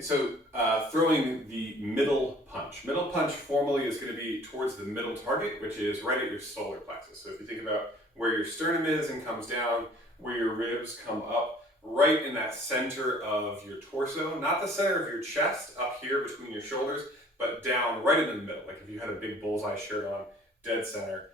So throwing the middle punch. Middle punch formally is going to be towards the middle target, which is right at your solar plexus. So if you think about where your sternum is and comes down, where your ribs come up, right in that center of your torso, not the center of your chest up here between your shoulders, but down right in the middle. Like if you had a big bullseye shirt on, dead center,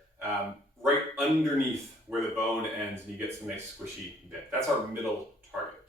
right underneath where the bone ends and you get some nice squishy bit. That's our middle target.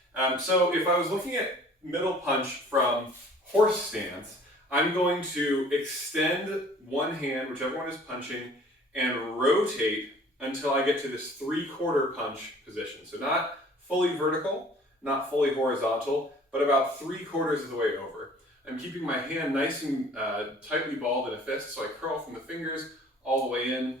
So if I was looking at middle punch from horse stance, I'm going to extend one hand, whichever one is punching, and rotate until I get to this 3/4 punch position. So not fully vertical, not fully horizontal, but about 3/4 of the way over. I'm keeping my hand nice and tightly balled in a fist, so I curl from the fingers all the way in,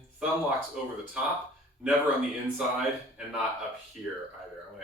thumb locks over the top, never on the inside, and not up here either. I'm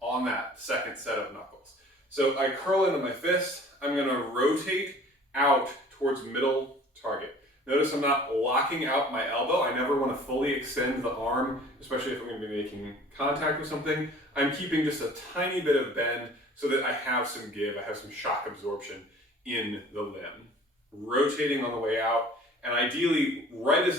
on that second set of knuckles. So I curl into my fist, I'm gonna rotate out towards middle target. Notice I'm not locking out my elbow. I never want to fully extend the arm, especially if I'm going to be making contact with something. I'm keeping just a tiny bit of bend so that I have some give, I have some shock absorption in the limb. Rotating on the way out, and ideally, right as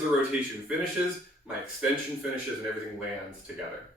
the rotation finishes, my extension finishes and everything lands together.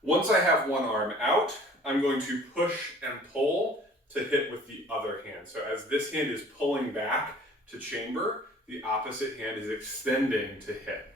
Once I have one arm out, I'm going to push and pull to hit with the other hand. So as this hand is pulling back to chamber, the opposite hand is extending to hit.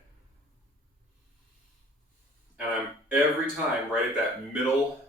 And I'm every time right at that middle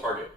target.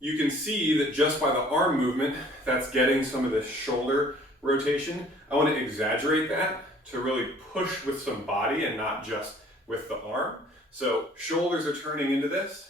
You can see that just by the arm movement, that's getting some of this shoulder rotation. I want to exaggerate that to really push with some body and not just with the arm. So shoulders are turning into this,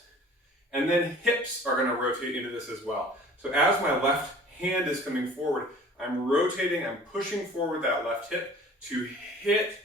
and then hips are going to rotate into this as well. So as my left hand is coming forward, I'm rotating, I'm pushing forward that left hip to hit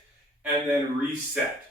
and then reset.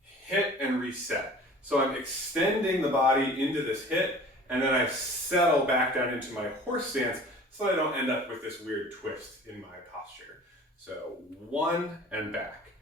Hit and reset. So I'm extending the body into this hit, and then I settle back down into my horse stance so I don't end up with this weird twist in my posture. So one and back,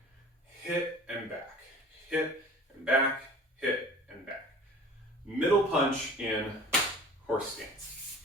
hit and back, hit and back, hit and back. Middle punch in horse stance.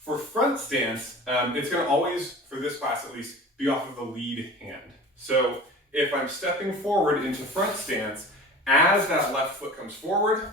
For front stance, it's going to always, for this class at least, be off of the lead hand. So if I'm stepping forward into front stance, as that left foot comes forward, as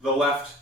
the left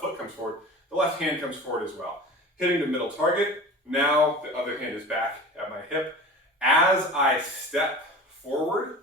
foot comes forward, the left hand comes forward as well. Hitting the middle target, now the other hand is back at my hip. As I step forward,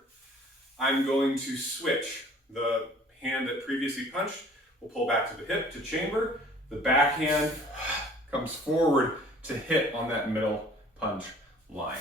I'm going to switch. The hand that previously punched will pull back to the hip to chamber. The back hand comes forward to hit on that middle punch line.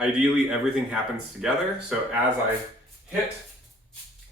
Ideally, everything happens together. So as I hit,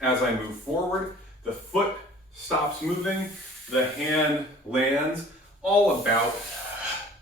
as I move forward, the foot stops moving, the hand lands all about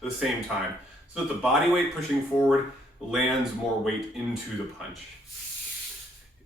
the same time. So that the body weight pushing forward lands more weight into the punch.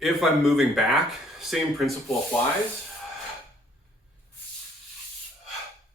If I'm moving back, same principle applies.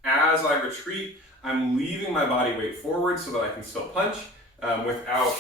As I retreat, I'm leaving my body weight forward so that I can still punch without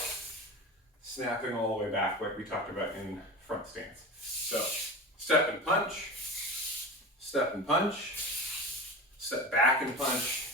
snapping all the way back like we talked about in front stance. So step and punch, step and punch, step back and punch,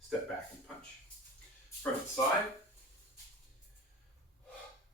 step back and punch. Front to side.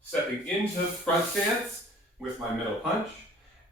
Stepping into front stance with my middle punch.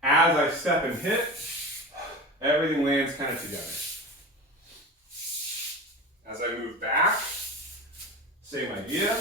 As I step and hit, everything lands kind of together. As I move back, same idea.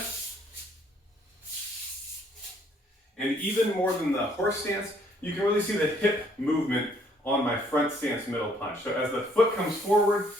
And even more than the horse stance, you can really see the hip movement on my front stance middle punch. So as the foot comes forward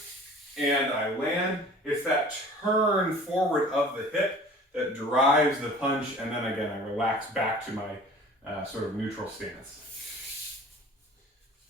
and I land, it's that turn forward of the hip that drives the punch, and then again I relax back to my sort of neutral stance.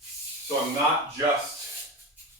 So I'm not just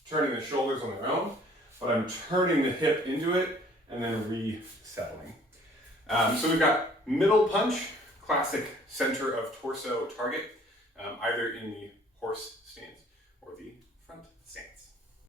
turning the shoulders on their own, but I'm turning the hip into it and then resettling. So we've got middle punch, classic center of torso target, either in the horse stance or the